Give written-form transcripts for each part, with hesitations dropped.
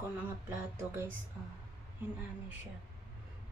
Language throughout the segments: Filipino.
Kung mga plato guys, hinani siya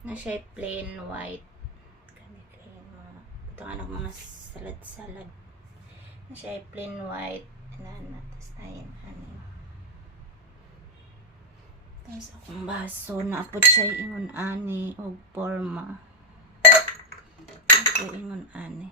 na siya plain white kani kay mga ito nga mga salad na siya plain white na tapos na hinani tapos akong baso na apod siya ingon ani og forma ito ingon ani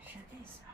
siya guys.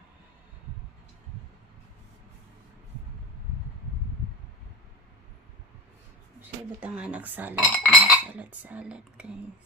Siya bata nga nagsalad guys.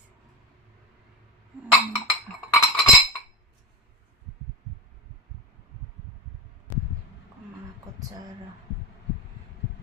Kung mga kutsara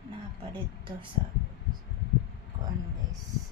na pa dito sa kuan guys.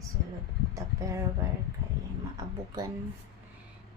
Isulod tupperware kay maabugan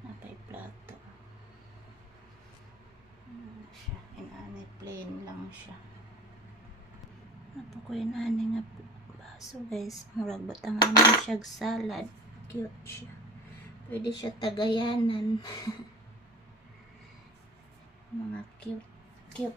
na pay plato. Siya inani plain lang siya. Apo ko inani nga baso guys, murag batangan siya salad, cute siya, pwede siya tagayanan. Mga cute siya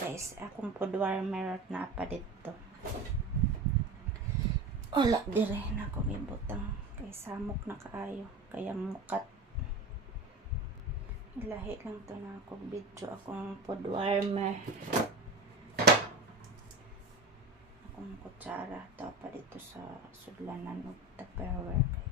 guys. Akong food warmer na pa dito, wala dire na ako ibutang kay samok na kaayo kaya mukat. Ilahi lang to na akong video akong food warmer, akong kutsara to pa dito sa sudlanan og tupperware kay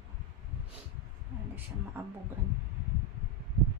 ano siya maabugan.